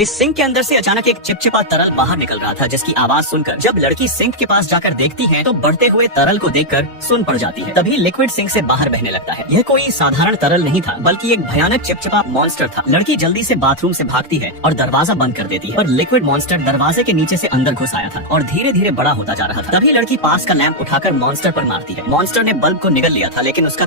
इस सिंक के अंदर से अचानक एक चिपचिपा तरल बाहर निकल रहा था, जिसकी आवाज सुनकर जब लड़की सिंक के पास जाकर देखती है तो बढ़ते हुए तरल को देखकर सुन पड़ जाती है। तभी लिक्विड सिंक से बाहर बहने लगता है। यह कोई साधारण तरल नहीं था, बल्कि एक भयानक चिपचिपा मॉन्स्टर था। लड़की जल्दी से बाथरूम से भागती है और दरवाजा बंद कर देती है, पर लिक्विड मॉन्स्टर दरवाजे के नीचे से अंदर घुस आया था और धीरे धीरे बड़ा होता जा रहा था। तभी लड़की पास का लैंप उठाकर मॉन्स्टर पर मारती है। मॉन्स्टर ने बल्ब को निगल लिया था, लेकिन उसका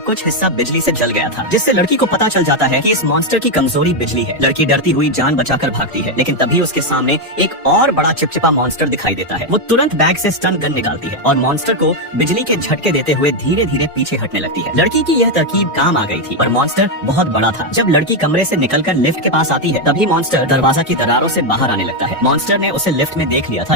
कुछ हिस्सा बिजली से जल गया था, जिससे लड़की को पता चल जाता है कि इस मॉन्स्टर की कमजोरी बिजली है। लड़की डरती हुई जान बचाकर भागती है, लेकिन तभी उसके सामने एक और बड़ा चिपचिपा मॉन्स्टर दिखाई देता है। वो तुरंत बैग से स्टन गन निकालती है और मॉन्स्टर को बिजली के झटके देते हुए धीरे धीरे पीछे हटने लगती है। लड़की की यह तरकीब काम आ गई थी, पर मॉन्स्टर बहुत बड़ा था। जब लड़की कमरे से निकलकर लिफ्ट के पास आती है, तभी मॉन्स्टर दरवाजा की दरारों से बाहर आने लगता है। मॉन्स्टर ने उसे लिफ्ट में देख लिया था,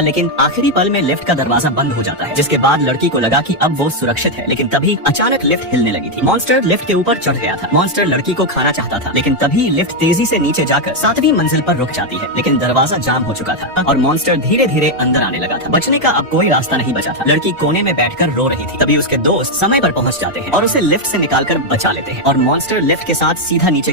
लेकिन आखिरी पल में लिफ्ट का दरवाजा बंद हो जाता है, जिसके बाद लड़की को लगा कि अब वो सुरक्षित है। लेकिन तभी अचानक लिफ्ट हिलने लगी थी। मॉन्स्टर लिफ्ट के ऊपर चढ़ गया था। मॉन्स्टर लड़की को खाना चाहता था, लेकिन तभी लिफ्ट तेजी से नीचे जाकर 7वीं मंजिल पर रुक जाती है। लेकिन दरवाजा जाम हो चुका था और मॉन्स्टर धीरे धीरे अंदर आने लगा था। बचने का अब कोई रास्ता नहीं बचा था। लड़की कोने में बैठकर रो रही थी। तभी उसके दोस्त समय पर पहुंच जाते हैं और उसे लिफ्ट से निकालकर बचा लेते हैं और मॉन्स्टर लिफ्ट के साथ सीधा नीचे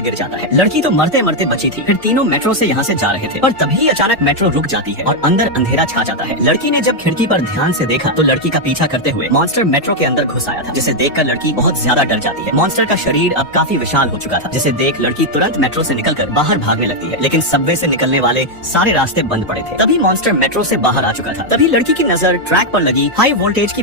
गिर जाता है। लड़की तो मरते मरते बची थी। फिर तीनों मेट्रो से यहाँ से जा रहे थे, पर तभी अचानक मेट्रो रुक जाती है और अंदर अंधेरा छा जाता है। लड़की ने जब खिड़की पर ध्यान से देखा तो लड़की का पीछा करते हुए मॉन्स्टर मेट्रो के अंदर घुस आया था, जिसे देखकर लड़की बहुत ज्यादा डर जाती है। मॉन्स्टर का शरीर अब काफी विशाल हो चुका था, जिसे देख लड़की तुरंत मेट्रो से निकलकर बाहर भागने लगती है, लेकिन सबवे से निकलने वाले सारे रास्ते बंद पड़े थे। तभी मॉन्स्टर मेट्रो से बाहर आ चुका था। तभी लड़की की नजर ट्रैक पर लगी हाई वोल्टेज की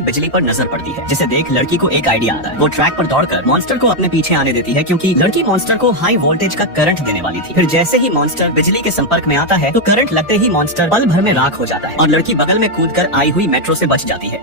बिजली पर नजर पड़ती है, जिसे देख लड़की को एक आइडिया आता है। वो ट्रैक पर दौड़कर मॉन्स्टर को अपने पीछे आने देती है, क्योंकि लड़की मॉन्स्टर को हाई वोल्टेज का करंट देने वाली थी। फिर जैसे ही मॉन्स्टर बिजली के संपर्क में आता है तो करंट लगते ही मॉन्स्टर पल भर में राख हो जाता है और लड़की बगल में कूदकर आई हुई मेट्रो से बच जाती है।